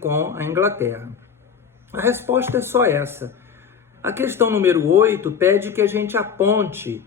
com a Inglaterra? A resposta é só essa. A questão número 8 pede que a gente aponte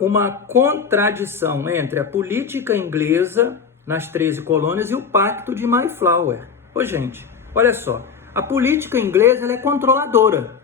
uma contradição entre a política inglesa nas 13 colônias e o Pacto de Mayflower. Ô, gente, olha só, a política inglesa ela é controladora,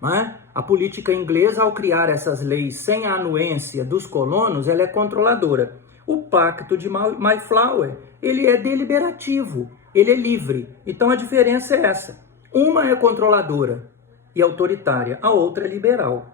não é? A política inglesa, ao criar essas leis sem a anuência dos colonos, ela é controladora. O Pacto de Mayflower, ele é deliberativo, ele é livre. Então a diferença é essa. Uma é controladora e autoritária, a outra é liberal.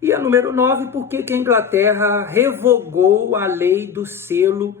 E a número 9, por que a Inglaterra revogou a lei do selo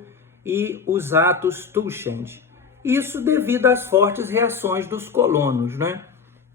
e os atos Townshend? Isso devido às fortes reações dos colonos, né?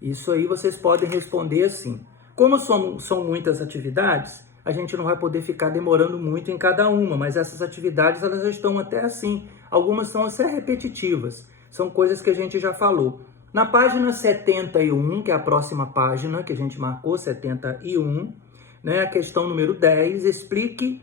Isso aí vocês podem responder assim. Como são muitas atividades, a gente não vai poder ficar demorando muito em cada uma, mas essas atividades elas já estão até assim. Algumas são até repetitivas, são coisas que a gente já falou. Na página 71, que é a próxima página que a gente marcou, 71, né, a questão número 10, explique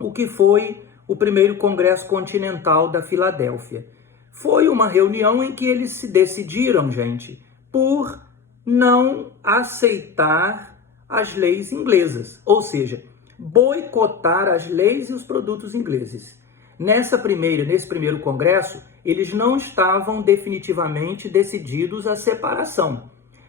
o que foi o primeiro Congresso Continental da Filadélfia. Foi uma reunião em que eles se decidiram, gente, por não aceitar as leis inglesas, ou seja, boicotar as leis e os produtos ingleses. Nesse primeiro congresso, eles não estavam definitivamente decididos à separação.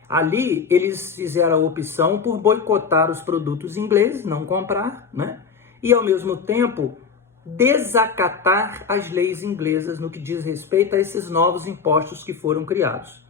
Ali, eles fizeram a opção por boicotar os produtos ingleses, não comprar, né? E, ao mesmo tempo, desacatar as leis inglesas no que diz respeito a esses novos impostos que foram criados.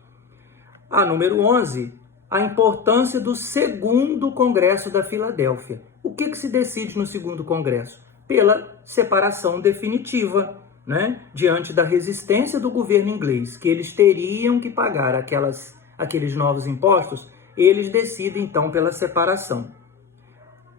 A número 11, a importância do segundo Congresso da Filadélfia. O que se decide no segundo Congresso? Pela separação definitiva, né? Diante da resistência do governo inglês, que eles teriam que pagar aqueles novos impostos, eles decidem então pela separação.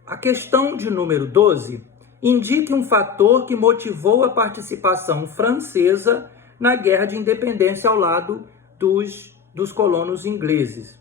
A questão de número 12 indique um fator que motivou a participação francesa na Guerra de Independência ao lado dos colonos ingleses.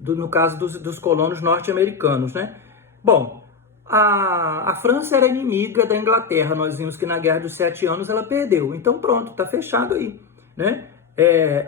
No caso dos colonos norte-americanos, né? Bom, a França era inimiga da Inglaterra. Nós vimos que na Guerra dos 7 Anos ela perdeu. Então pronto, está fechado aí, né?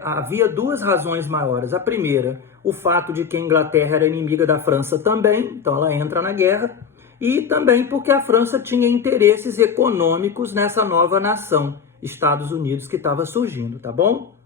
Havia duas razões maiores. A primeira, o fato de que a Inglaterra era inimiga da França também, então ela entra na guerra. E também porque a França tinha interesses econômicos nessa nova nação, Estados Unidos, que estava surgindo, tá bom?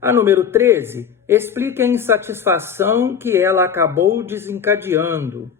A número 13, explique a insatisfação que ela acabou desencadeando.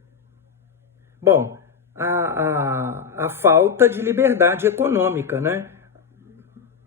Bom, a falta de liberdade econômica, né?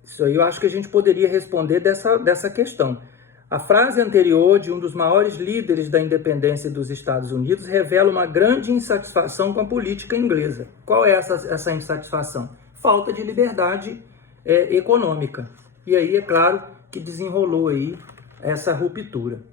Isso aí eu acho que a gente poderia responder dessa questão. A frase anterior de um dos maiores líderes da independência dos Estados Unidos revela uma grande insatisfação com a política inglesa. Qual é essa insatisfação? Falta de liberdade econômica. E aí, é claro, que desenrolou aí essa ruptura.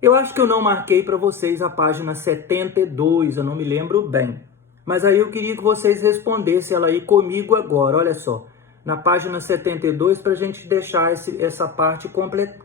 Eu acho que eu não marquei para vocês a página 72, eu não me lembro bem. Mas aí eu queria que vocês respondessem ela aí comigo agora, olha só. Na página 72, para a gente deixar essa parte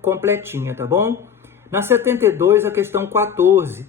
completinha, tá bom? Na 72, a questão 14.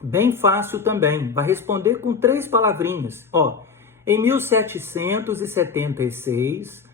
Bem fácil também. Vai responder com 3 palavrinhas. Ó, em 1776,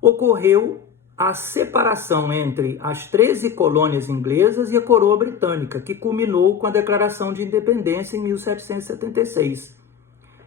ocorreu a separação entre as 13 colônias inglesas e a coroa britânica, que culminou com a Declaração de Independência em 1776.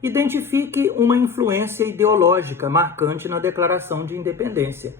Identifique uma influência ideológica marcante na Declaração de Independência.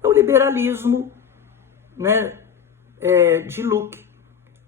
É o liberalismo, né, de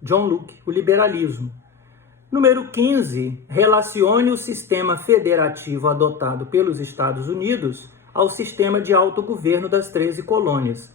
John Locke, o liberalismo. Número 15, relacione o sistema federativo adotado pelos Estados Unidos ao sistema de autogoverno das 13 colônias.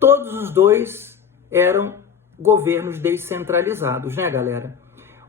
Todos os dois eram governos descentralizados, né, galera?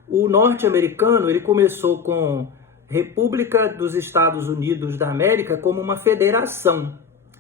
O norte-americano, ele começou com República dos Estados Unidos da América como uma federação.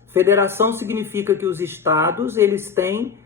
Federação significa que os estados, eles têm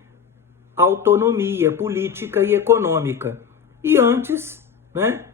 autonomia política e econômica. E antes, né,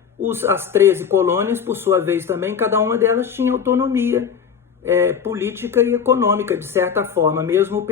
as 13 colônias, por sua vez também, cada uma delas tinha autonomia política e econômica, de certa forma, mesmo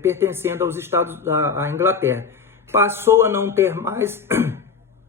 pertencendo aos Estados, à Inglaterra. Passou a não ter mais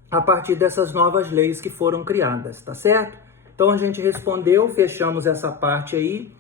a partir dessas novas leis que foram criadas, tá certo? Então a gente respondeu, fechamos essa parte aí.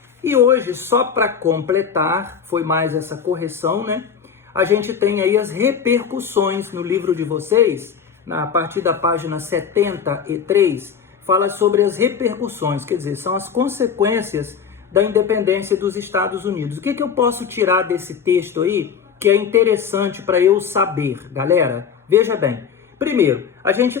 E hoje, só para completar, foi mais essa correção, né? A gente tem aí as repercussões no livro de vocês, a partir da página 73, fala sobre as repercussões, quer dizer, são as consequências da independência dos Estados Unidos. O que eu posso tirar desse texto aí que é interessante para eu saber, galera? Veja bem. Primeiro, a gente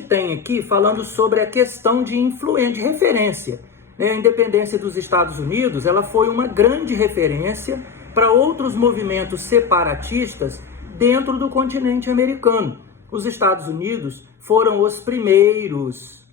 tem aqui falando sobre a questão de influência, de referência. A independência dos Estados Unidos, ela foi uma grande referência para outros movimentos separatistas dentro do continente americano. Os Estados Unidos foram os primeiros,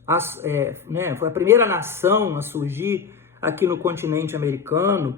foi a primeira nação a surgir aqui no continente americano,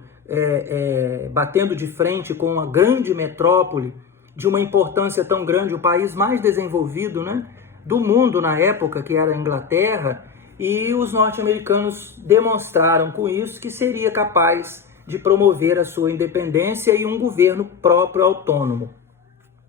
batendo de frente com uma grande metrópole de uma importância tão grande, o país mais desenvolvido, né, do mundo na época, que era a Inglaterra, e os norte-americanos demonstraram com isso que seria capaz de promover a sua independência e um governo próprio autônomo.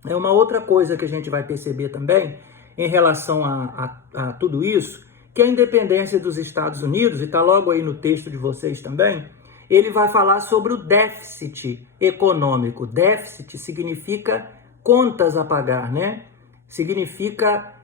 É uma outra coisa que a gente vai perceber também em relação a tudo isso, que a independência dos Estados Unidos, e está logo aí no texto de vocês também, ele vai falar sobre o déficit econômico. Déficit significa contas a pagar, né? Significa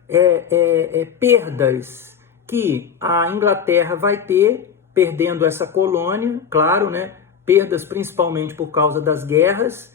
perdas que a Inglaterra vai ter, perdendo essa colônia, claro, né? Perdas principalmente por causa das guerras,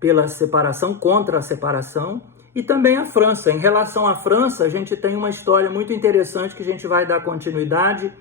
pela separação, contra a separação, e também a França. Em relação à França, a gente tem uma história muito interessante que a gente vai dar continuidade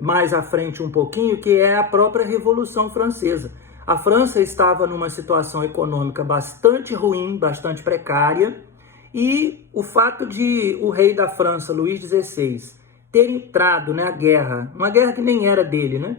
mais à frente um pouquinho, que é a própria Revolução Francesa. A França estava numa situação econômica bastante ruim, bastante precária, e o fato de o rei da França, Luís XVI, ter entrado na guerra, uma guerra que nem era dele, né?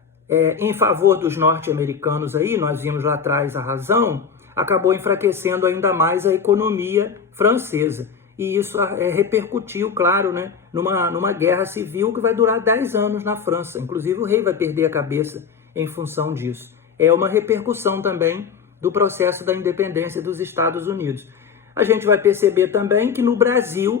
Em favor dos norte-americanos aí, nós vimos lá atrás a razão, acabou enfraquecendo ainda mais a economia francesa. E isso repercutiu, claro, né, numa guerra civil que vai durar 10 anos na França. Inclusive o rei vai perder a cabeça em função disso. É uma repercussão também do processo da independência dos Estados Unidos. A gente vai perceber também que no Brasil,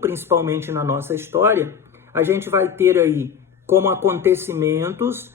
principalmente na nossa história, a gente vai ter aí como acontecimentos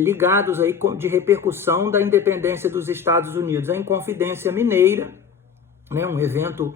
ligados aí de repercussão da independência dos Estados Unidos. A Inconfidência Mineira, né, um evento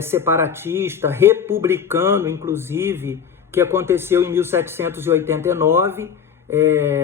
separatista, republicano, inclusive, que aconteceu em 1789,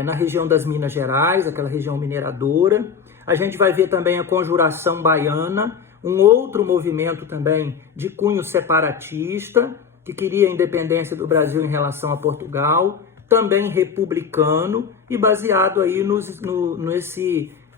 na região das Minas Gerais, aquela região mineradora. A gente vai ver também a Conjuração Baiana, um outro movimento também de cunho separatista, que queria a independência do Brasil em relação a Portugal, também republicano e baseado aí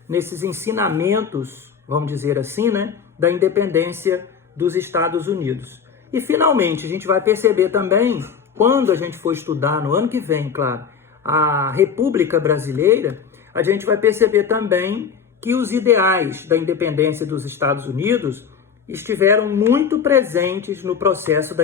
nesses ensinamentos, vamos dizer assim, né, da independência dos Estados Unidos. E, finalmente, a gente vai perceber também, quando a gente for estudar, no ano que vem, claro, a República Brasileira, a gente vai perceber também que os ideais da independência dos Estados Unidos estiveram muito presentes no processo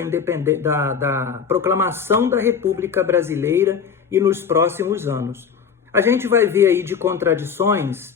da proclamação da República Brasileira e nos próximos anos. A gente vai ver aí de contradições,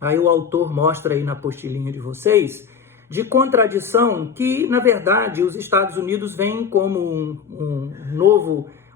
aí o autor mostra aí na apostilinha de vocês, de contradição que, na verdade, os Estados Unidos veem como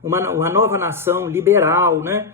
uma nova nação liberal, né?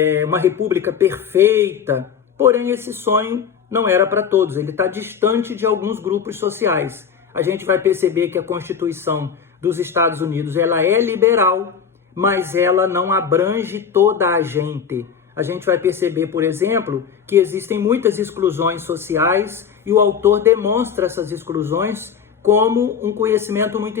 Uma república perfeita, porém esse sonho não era para todos, ele está distante de alguns grupos sociais. A gente vai perceber que a Constituição dos Estados Unidos ela é liberal, mas ela não abrange toda a gente. A gente vai perceber, por exemplo, que existem muitas exclusões sociais e o autor demonstra essas exclusões como um conhecimento muito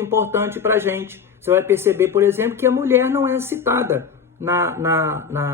importante para a gente. Você vai perceber, por exemplo, que a mulher não é citada na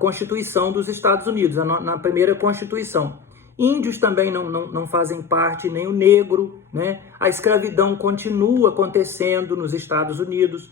Constituição dos Estados Unidos, na primeira Constituição. Índios também não fazem parte, nem o negro, né? A escravidão continua acontecendo nos Estados Unidos.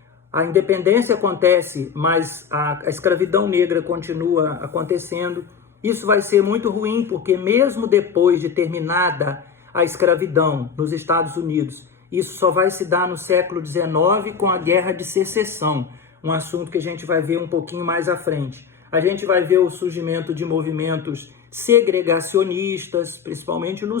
A independência acontece, mas a escravidão negra continua acontecendo. Isso vai ser muito ruim, porque mesmo depois de terminada a escravidão nos Estados Unidos, isso só vai se dar no século XIX com a Guerra de Secessão, um assunto que a gente vai ver um pouquinho mais à frente. A gente vai ver o surgimento de movimentos segregacionistas, principalmente no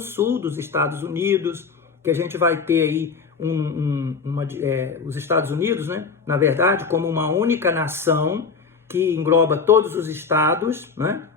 sul dos Estados Unidos, que a gente vai ter aí os Estados Unidos, né, na verdade, como uma única nação, que engloba todos os estados, né?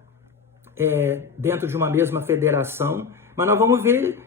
Dentro de uma mesma federação, mas nós vamos ver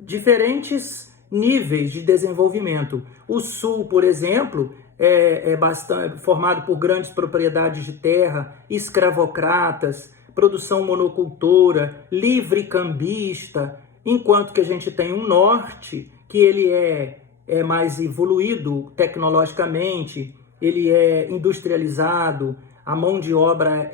diferentes níveis de desenvolvimento. O Sul, por exemplo, é bastante formado por grandes propriedades de terra, escravocratas, produção monocultora, livre-cambista, enquanto que a gente tem um Norte, que ele é mais evoluído tecnologicamente, ele é industrializado, a mão de obra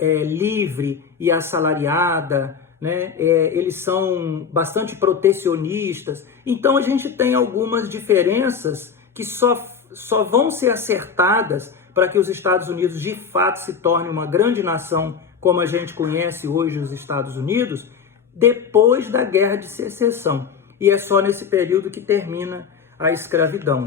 é livre e assalariada, né? Eles são bastante protecionistas. Então a gente tem algumas diferenças que só vão ser acertadas para que os Estados Unidos de fato se tornem uma grande nação, como a gente conhece hoje os Estados Unidos, depois da Guerra de Secessão. E é só nesse período que termina a escravidão,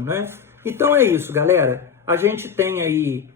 né? Então é isso, galera. A gente tem aí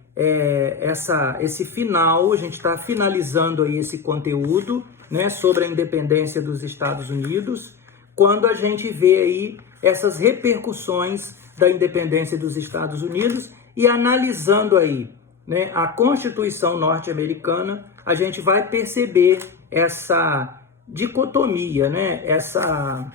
esse final, a gente está finalizando aí esse conteúdo, né, sobre a independência dos Estados Unidos, quando a gente vê aí essas repercussões da independência dos Estados Unidos e analisando aí, né, a Constituição norte-americana, a gente vai perceber essa dicotomia, né, essa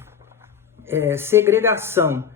segregação,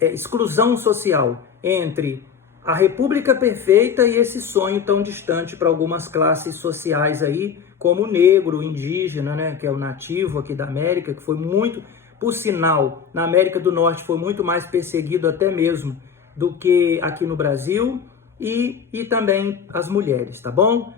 exclusão social entre a República Perfeita e esse sonho tão distante para algumas classes sociais aí, como o negro, o indígena, né, que é o nativo aqui da América, que foi muito, por sinal, na América do Norte foi muito mais perseguido até mesmo do que aqui no Brasil, e também as mulheres, tá bom?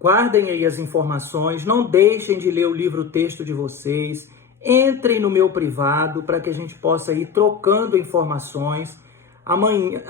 Guardem aí as informações, não deixem de ler o livro-texto de vocês, entrem no meu privado para que a gente possa ir trocando informações. Amanhã,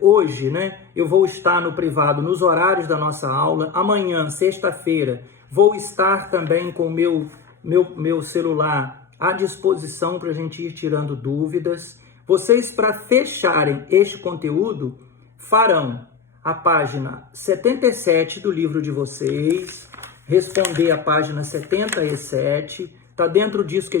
hoje, né, eu vou estar no privado nos horários da nossa aula. Amanhã, sexta-feira, vou estar também com o meu celular à disposição para a gente ir tirando dúvidas. Vocês, para fecharem este conteúdo, farão a página 77 do livro de vocês, responder a página 77. Está dentro disso que a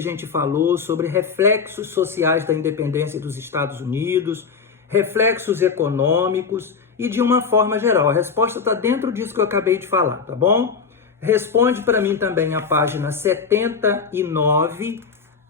gente falou sobre reflexos sociais da independência dos Estados Unidos, reflexos econômicos e de uma forma geral. A resposta está dentro disso que eu acabei de falar, tá bom? Responde para mim também a página 79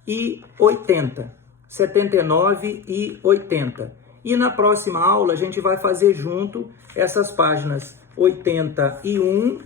e 80. 79 e 80. E na próxima aula a gente vai fazer junto essas páginas 81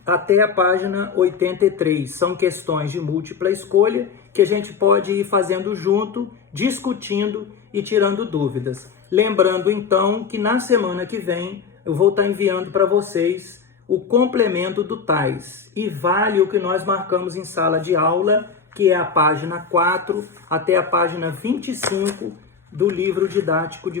até a página 83. São questões de múltipla escolha que a gente pode ir fazendo junto, discutindo e tirando dúvidas. Lembrando, então, que na semana que vem eu vou estar enviando para vocês o complemento do TAIS. E vale o que nós marcamos em sala de aula, que é a página 4 até a página 25 do livro didático de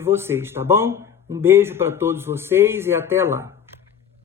vocês, tá bom? Um beijo para todos vocês e até lá.